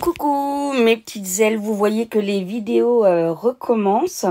Coucou mes petites ailes, vous voyez que les vidéos recommencent.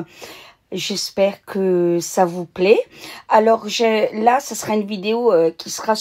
J'espère que ça vous plaît. Alors là, ce sera une vidéo qui sera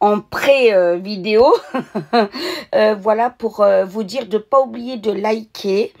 en pré-vidéo. Voilà, pour vous dire de ne pas oublier de liker,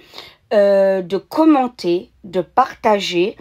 de commenter, de partager.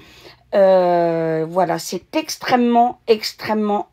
Voilà, c'est extrêmement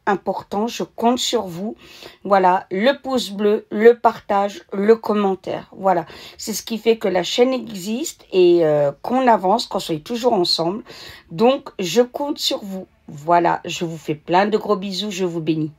important. Je compte sur vous. Voilà, le pouce bleu, le partage, le commentaire. Voilà, c'est ce qui fait que la chaîne existe et qu'on avance, qu'on soit toujours ensemble. Donc, je compte sur vous. Voilà, je vous fais plein de gros bisous. Je vous bénis.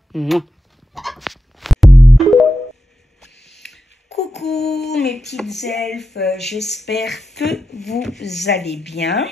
Coucou mes petites elfes, j'espère que vous allez bien.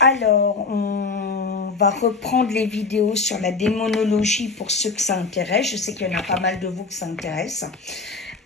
Alors, on va reprendre les vidéos sur la démonologie pour ceux que ça intéresse. Je sais qu'il y en a pas mal de vous que ça intéresse.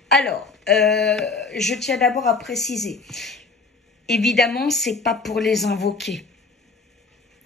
Alors, je tiens d'abord à préciser. Évidemment, c'est pas pour les invoquer.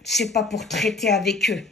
C'est pas pour traiter avec eux.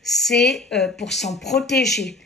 C'est pour s'en protéger.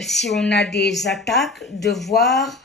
Si on a des attaques, de voir...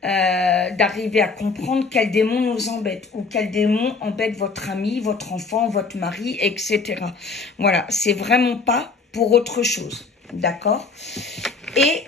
d'arriver à comprendre quel démon nous embête ou quel démon embête votre ami, votre enfant, votre mari, etc. Voilà, c'est vraiment pas pour autre chose, d'accord? Et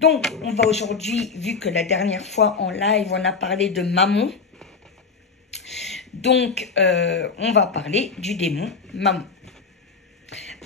donc, on va aujourd'hui, vu que la dernière fois en live, on a parlé de Mammon, donc on va parler du démon Mammon.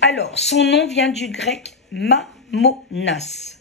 Alors, son nom vient du grec Mammonas.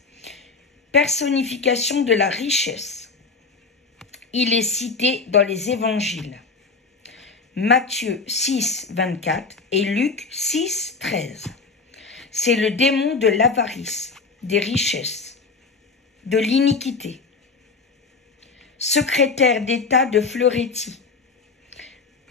Personnification de la richesse. Il est cité dans les évangiles. Matthieu 6, 24 et Luc 6, 13. C'est le démon de l'avarice, des richesses, de l'iniquité. Secrétaire d'État de Fleuretti.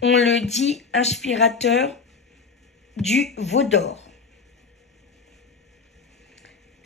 On le dit inspirateur du veau d'or.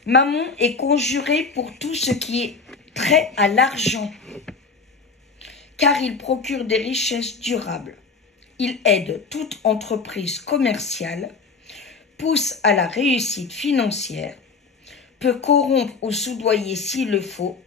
Mammon est conjuré pour tout ce qui est trait à l'argent, car il procure des richesses durables. Il aide toute entreprise commerciale, pousse à la réussite financière, peut corrompre ou soudoyer s'il le faut,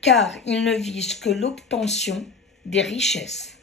car il ne vise que l'obtention des richesses.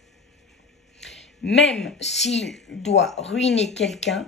Même s'il doit ruiner quelqu'un,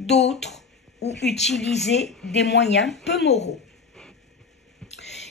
d'autres ou utiliser des moyens peu moraux.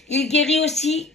Il guérit aussi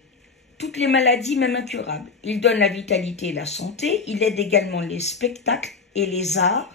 toutes les maladies, même incurables. Il donne la vitalité et la santé. Il aide également les spectacles et les arts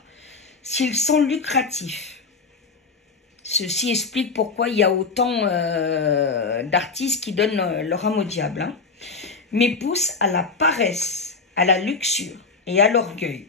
s'ils sont lucratifs. Ceci explique pourquoi il y a autant d'artistes qui donnent leur âme au diable. Hein. Mais pousse à la paresse, à la luxure et à l'orgueil.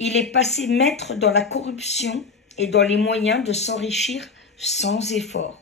Il est passé maître dans la corruption et dans les moyens de s'enrichir sans effort.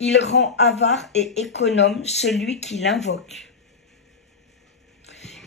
Il rend avare et économe celui qui l'invoque.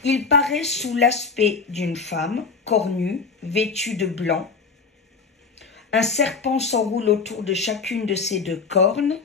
Il paraît sous l'aspect d'une femme, cornue, vêtue de blanc. Un serpent s'enroule autour de chacune de ses deux cornes,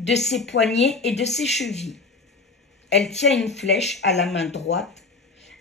de ses poignets et de ses chevilles. Elle tient une flèche à la main droite,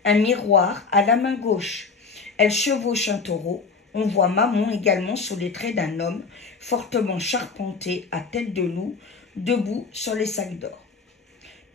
un miroir à la main gauche. Elle chevauche un taureau. On voit Mammon également sous les traits d'un homme, fortement charpenté, à tête de loup, debout sur les sacs d'or,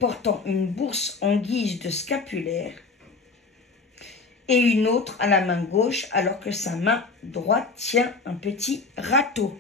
portant une bourse en guise de scapulaire et une autre à la main gauche, alors que sa main droite tient un petit râteau.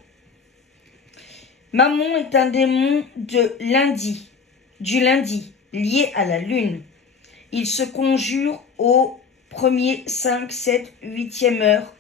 Mammon est un démon du lundi, lié à la lune. Il se conjure au 1er, 5, 7, 8e heure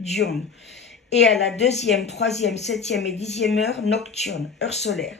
diurne et à la 2e, 3e, 7e et 10e heure nocturne, heure solaire.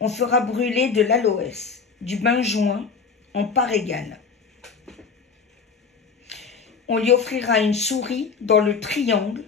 On fera brûler de l'aloès, du benjoin en part égale. On lui offrira une souris dans le triangle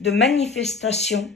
de manifestation.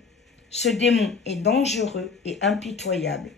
Ce démon est dangereux et impitoyable.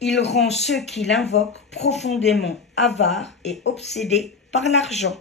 Il rend ceux qui l'invoquent profondément avares et obsédés par l'argent.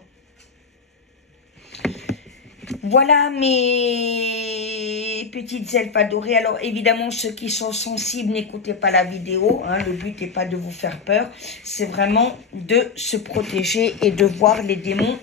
Voilà mes petites elfes adorées. Alors évidemment, ceux qui sont sensibles, n'écoutez pas la vidéo. Hein. Le but n'est pas de vous faire peur. C'est vraiment de se protéger et de voir les démons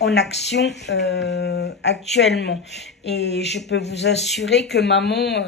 en action actuellement. Et je peux vous assurer que maman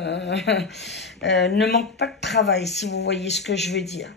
ne manque pas de travail, si vous voyez ce que je veux dire.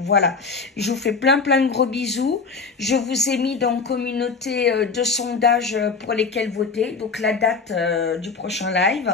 Voilà, je vous fais plein de gros bisous. Je vous ai mis dans communauté de sondages pour lesquels voter. Donc la date du prochain live.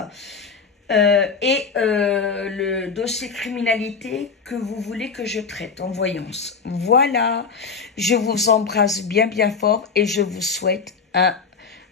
Et le dossier criminalité que vous voulez que je traite en voyance. Voilà, je vous embrasse bien fort et je vous souhaite un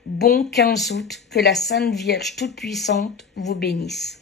bon 15 août. Que la Sainte Vierge Toute-Puissante vous bénisse.